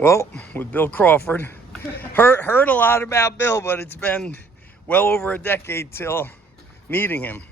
Well, with Bill Crawford. Heard a lot about Bill, but it's been well over a decade till meeting him.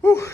Whew.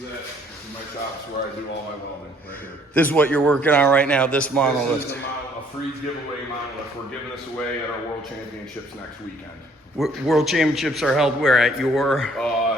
My shop's where I do all my welding, right here. This is what you're working on right now, this monolith. This is a free giveaway monolith. We're giving this away at our World Championships next weekend. World Championships are held where? At your...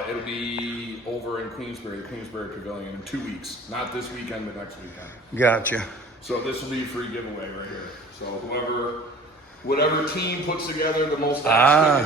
It'll be over in Queensbury, the Queensbury Pavilion, in 2 weeks. Not this weekend, but next weekend. Gotcha. So this will be a free giveaway right here. So whatever team puts together the most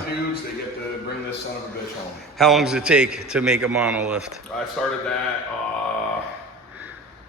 dudes, they get to bring this son of a bitch home. How long does it take to make a monolith? I started that, I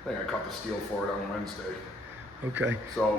think I cut the steel for it on Wednesday. Okay. So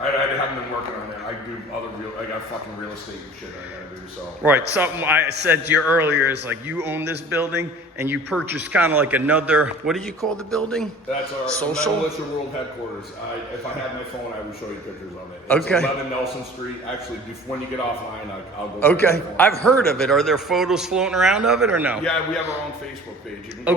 I haven't been working on that. I got fucking real estate and shit I gotta do, so. Right, something I said to you earlier is like you own this building and you purchased kind of like another, what did you call the building? That's our social Militia World headquarters. If I had my phone, I would show you pictures of it. It's okay. 11 Nelson Street. Actually, when you get offline, I'll go. Okay, I've heard of it. Are there photos floating around of it or no? Yeah, we have our own Facebook page. You can go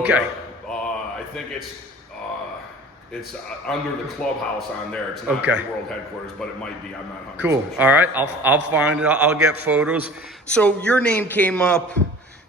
okay. To, I think it's under the clubhouse on there. It's not the world headquarters, but it might be. I'm not 100% cool. Sure. All right, I'll find it. I'll get photos. So your name came up.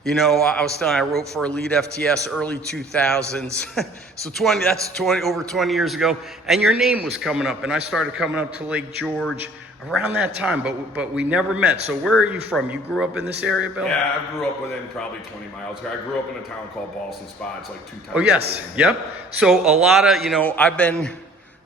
You know, I was telling you, I wrote for Elite FTS early 2000s. So over 20 years ago. And your name was coming up, and I started coming up to Lake George around that time, but we never met. So where are you from? You grew up in this area, Bill? Yeah, I grew up within probably 20 miles. I grew up in a town called Boston Spa. It's like 2 towns. Oh, yes. Yep. So a lot of, I've been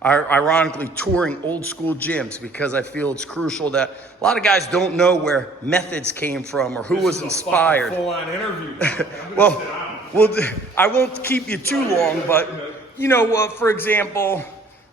ironically touring old school gyms because I feel it's crucial that a lot of guys don't know where methods came from or who was inspired. Full-on interview. well, I won't keep you too long, but, for example,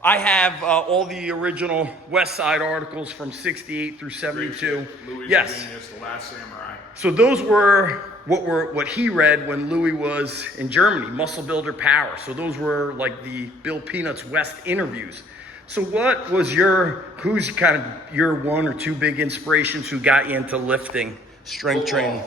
I have all the original West Side articles from 68 through 72. Louis yes. Genius, The Last Samurai. So those were what he read when Louis was in Germany, Muscle Builder Power. So those were like the Bill Peanuts West interviews. So what was who's kind of your one or two big inspirations who got you into lifting, strength training?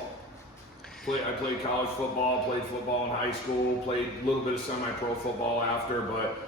I played college football, played football in high school, played a little bit of semi-pro football after, but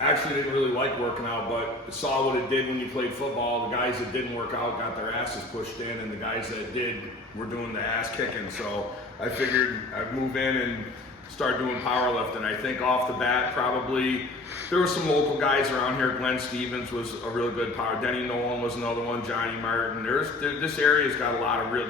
actually didn't really like working out, but saw what it did when you played football. The guys that didn't work out got their asses pushed in, and the guys that did were doing the ass kicking. So I figured I'd move in and start doing powerlifting. I think off the bat, probably there were some local guys around here. Glenn Stevens was a really good power. Denny Nolan was another one. Johnny Martin. This area's got a lot of real.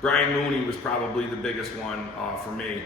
Brian Mooney was probably the biggest one for me,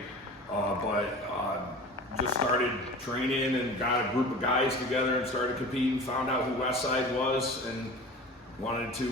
just started training and got a group of guys together and started competing, found out who Westside was and wanted to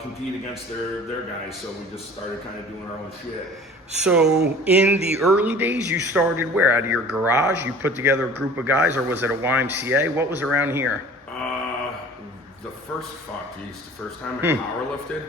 compete against their guys. So we just started kind of doing our own shit. So in the early days, you started where? Out of your garage? You put together a group of guys, or was it a YMCA? What was around here? The first time I powerlifted.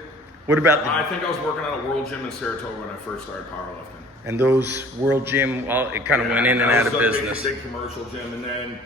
What about I think I was working at a World Gym in Saratoga when I first started powerlifting. And those World Gym, well, it kind of went in and out of business. Big commercial gym, and then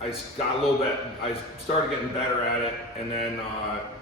I got a little bit. I started getting better at it, and then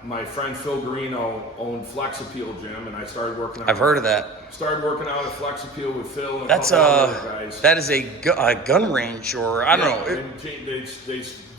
my friend Phil Garino owned Flex Appeal Gym, and I started working out. I've heard of that. Started working out at Flex Appeal with Phil and that's a couple other guys. That is a gun range, or I don't know.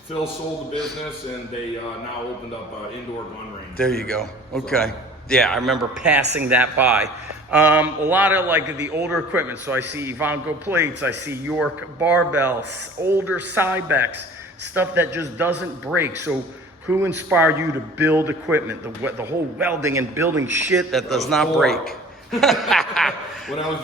Phil sold the business, and they now opened up an indoor gun range. There you go. Okay. So. Yeah, I remember passing that by. A lot of like the older equipment. So I see Ivanko plates, I see York barbells, older Cybex, stuff that just doesn't break. So who inspired you to build equipment, the whole welding and building shit that does not break? When I was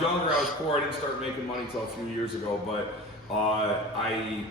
younger, I was poor. I didn't start making money until a few years ago, but I've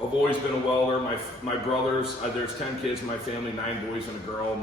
always been a welder. My brothers, there's 10 kids in my family, 9 boys and a girl.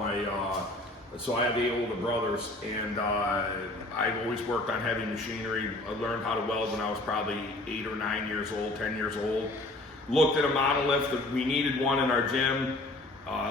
So I have 8 older brothers, and I've always worked on heavy machinery. I learned how to weld when I was probably 8 or 9 years old, 10 years old. Looked at a monolith. We needed one in our gym.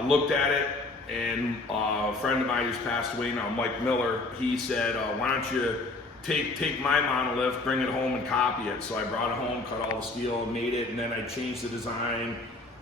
Looked at it, and a friend of mine who's passed away now, Mike Miller, he said, why don't you take my monolith, bring it home and copy it. So I brought it home, cut all the steel, made it, and then I changed the design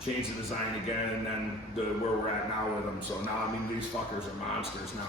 again, and then where we're at now with them. So now, I mean, these fuckers are monsters now.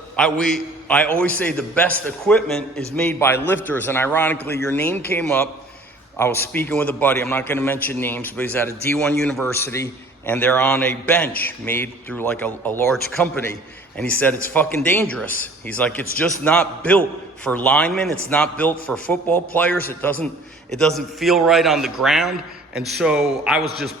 I always say the best equipment is made by lifters, and ironically, your name came up I was speaking with a buddy. I'm not going to mention names, but he's at a D1 university, and they're on a bench made through like a large company. And he said it's fucking dangerous. He's like, it's just not built for linemen. It's not built for football players. It doesn't feel right on the ground. And so I was just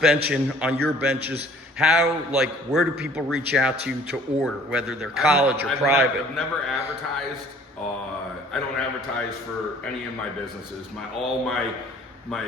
benching on your benches. How, like, where do people reach out to you to order, whether they're college or private? I've never advertised. I don't advertise for any of my businesses. My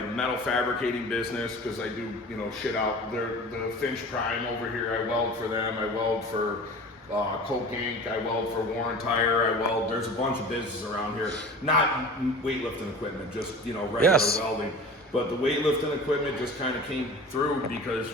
metal fabricating business, because I do, shit out. The Finch Prime over here, I weld for them. I weld for Coke Inc. I weld for Warren Tire. There's a bunch of businesses around here. Not weightlifting equipment, just, regular welding. But the weightlifting equipment just kind of came through because,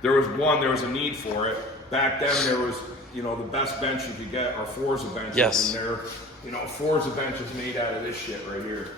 there was a need for it. Back then there was, the best bench you could get are Forza benches. Yes. And they're, Forza benches made out of this shit right here.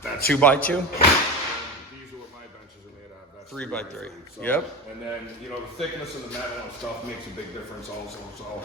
That's 2x2? These are what my benches are made out of. That's 3x3. So, Yep. And then, the thickness of the metal and stuff makes a big difference also. So,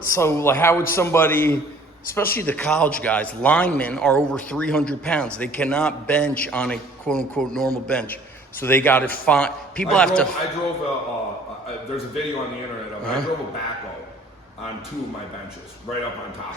So how would somebody, especially the college guys, linemen are over 300 pounds. They cannot bench on a quote unquote normal bench. So they got to find, I drove there's a video on the internet of I drove a backhoe on 2 of my benches, right up on top.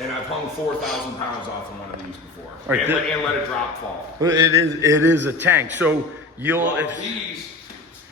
And I've hung 4,000 pounds off of one of these before. Right, and let it drop fall. It is a tank. So these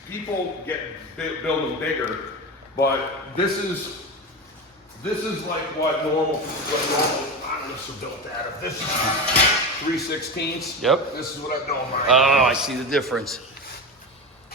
people build them bigger, but this is like what normal monitors are built out of. This is 3/16. Yep. This is what I know mine. Oh, I see the difference.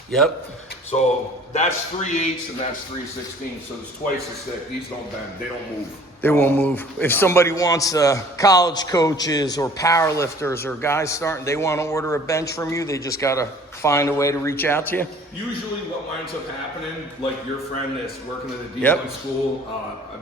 Yep. So that's 3/8 and that's 3/16. So it's twice as thick. These don't bend. They don't move. They won't move. If somebody wants college coaches or power lifters or guys starting, they want to order a bench from you, they just got to find a way to reach out to you? Usually what winds up happening, like your friend that's working at a D1 school, I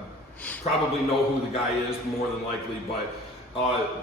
probably know who the guy is more than likely, but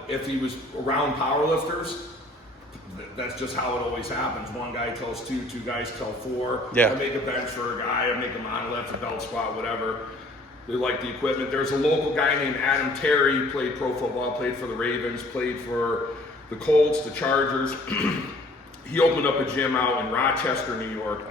if he was around powerlifters, that's just how it always happens. One guy tells 2, 2 guys tell 4. Yeah. I make a bench for a guy, I make a monolift, a belt squat, whatever. They like the equipment. There's a local guy named Adam Terry, played pro football, played for the Ravens, played for the Colts, the Chargers. He opened up a gym out in Rochester, New York,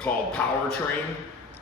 called Power Train.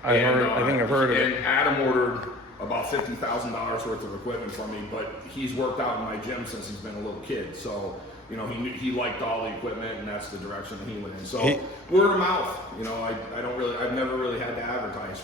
I think I've heard of it. And Adam ordered about $50,000 worth of equipment from me, but he's worked out in my gym since he's been a little kid. So, he liked all the equipment, and that's the direction that he went in. So word of mouth. I've never really had to advertise.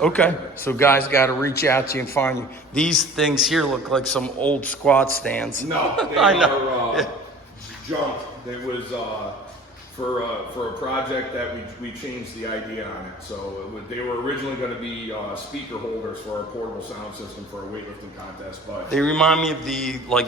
So guys got to reach out to you and find you. These things here look like some old squat stands. No, they are junk. It was for a project that we changed the idea on it. So they were originally going to be speaker holders for our portable sound system for a weightlifting contest, but they remind me of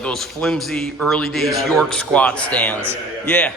those flimsy early days York squat stands. Yeah.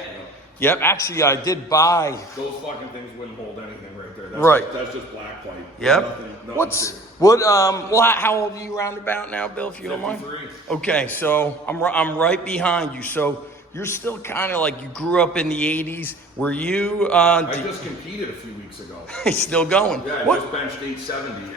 Yep. Actually, I did buy. Those fucking things wouldn't hold anything right there. That's just black pipe. Yep. Nothing how old are you roundabout now, Bill? If you don't mind. 53. Okay, so I'm right behind you. So you're still kind of like you grew up in the 80s. Were you? I just competed a few weeks ago. Still going? Yeah, I just benched 870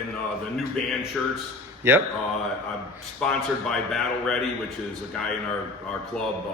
in the new band shirts. Yep. I'm sponsored by Battle Ready, which is a guy in our club,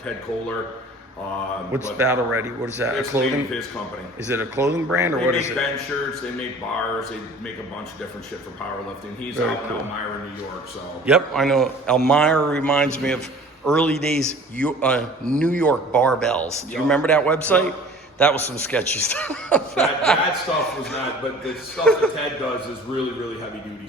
Ted Kohler. What's Battle Ready? What is that? It's the name of his company. Is it a clothing brand or what is it? They make bench shirts, they make bars, they make a bunch of different shit for powerlifting. He's out in Elmira, New York. So. Yep, I know. Elmira reminds me of early days New York barbells. Do you remember that website? Yep. That was some sketchy stuff. that stuff was not, but the stuff that Ted does is really, really heavy duty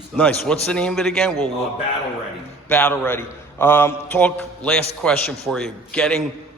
stuff. Nice. What's the name of it again? Battle Ready. Battle Ready. Last question for you.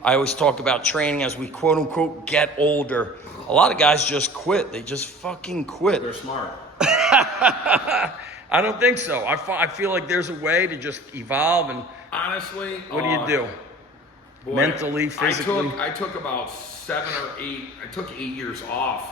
I always talk about training as we quote unquote get older. A lot of guys just quit. They just fucking quit. They're smart. I don't think so. I feel like there's a way to just evolve and honestly, what do you do? Boy, mentally, physically? I took about 7 or 8. I took 8 years off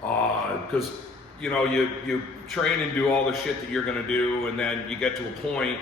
because you train and do all the shit that you're gonna do, and then you get to a point.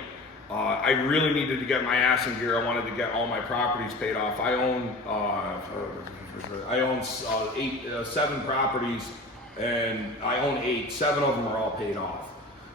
I really needed to get my ass in gear. I wanted to get all my properties paid off. I own 7 properties, and I own 8. 7 of them are all paid off.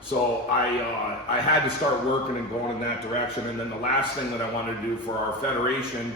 So I had to start working and going in that direction. And then the last thing that I wanted to do for our federation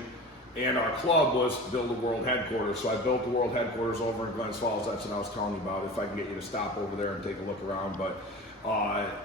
and our club was build a world headquarters. So I built the world headquarters over in Glens Falls. That's what I was telling you about. If I can get you to stop over there and take a look around, but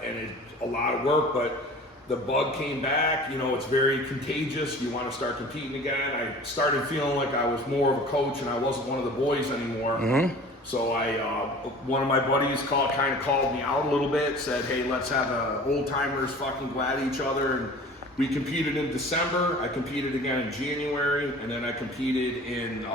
and it's a lot of work, but the bug came back. You know, it's very contagious. You want to start competing again. I started feeling like I was more of a coach and I wasn't one of the boys anymore. Mm-hmm. So one of my buddies kind of called me out a little bit, said, hey, let's have old timers fucking glad each other. And we competed in December. I competed again in January, and then I competed in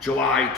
July,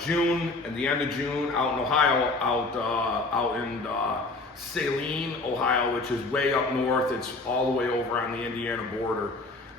June, and the end of June out in Ohio, out in Saline, Ohio, which is way up north. It's all the way over on the Indiana border.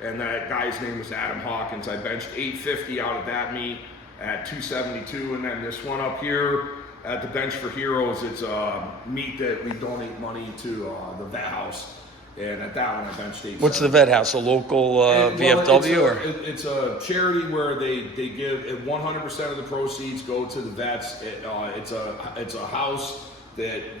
And that guy's name was Adam Hawkins. I benched 850 out of that meet at 272, and then this one up here at the Bench for Heroes, it's a meet that we donate money to the vet house, and at that one I benched 870. What's the vet house? A local VFW? It's a charity where they give 100% of the proceeds go to the vets. It's a house that,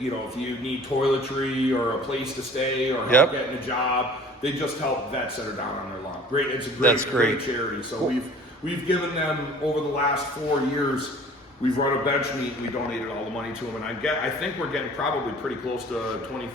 you know, if you need toiletry or a place to stay or help getting a job, they just help vets that are down on their luck. Great, it's a great charity. So cool. We've given them over the last 4 years. We've run a bench meet and we donated all the money to them, and I think we're getting probably pretty close to $20,000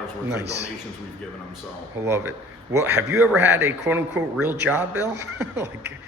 worth of donations we've given them. So I love it. Well, have you ever had a quote unquote real job, Bill?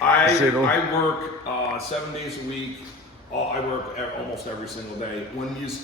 I work 7 days a week. I work almost every single day.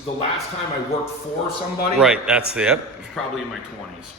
The last time I worked for somebody, right? That's it. It was probably in my 20s.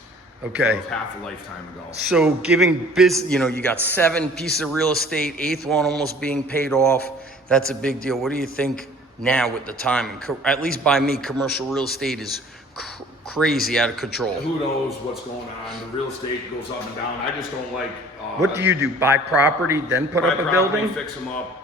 Okay. So it was half a lifetime ago. So giving business, you know, you got 7 pieces of real estate, 8th one almost being paid off. That's a big deal. What do you think now with the time? At least by me, commercial real estate is crazy out of control. Who knows what's going on? The real estate goes up and down. I just don't like. What do you do? Buy property, then put up a building? Fix them up,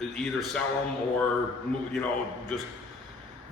either sell them or move. You know, just.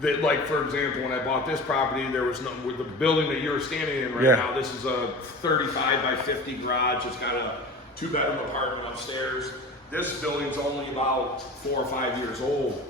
Like, for example, when I bought this property, there was no, with the building that you're standing in right now, this is a 35 by 50 garage. It's got a 2-bedroom apartment upstairs. This building's only about 4 or 5 years old.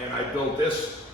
And I built this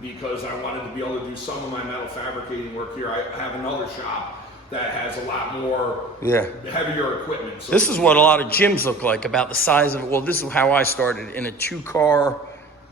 because I wanted to be able to do some of my metal fabricating work here. I have another shop that has a lot more heavier equipment. So this is what a lot of gyms look like, about the size of it. Well, this is how I started, in a 2-car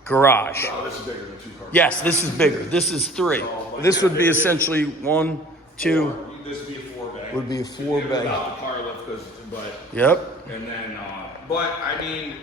garage. No, this is bigger than 2 cars. Yes, this is bigger. This is 3. So, this would be essentially 1, 2. This would be a 4-bag. Would be a 4-bag. Without the car lift, Yep. And then, but I mean,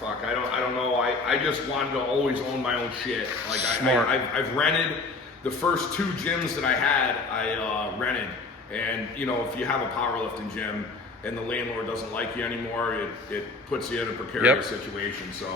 fuck, I don't know. I just wanted to always own my own shit. Like I've rented the first 2 gyms that I had. I rented, and you know, if you have a powerlifting gym and the landlord doesn't like you anymore, it puts you in a precarious situation. So.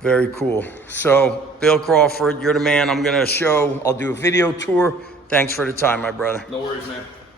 Very cool. So, Bill Crawford, you're the man. I'll do a video tour. Thanks for the time, my brother. No worries, man.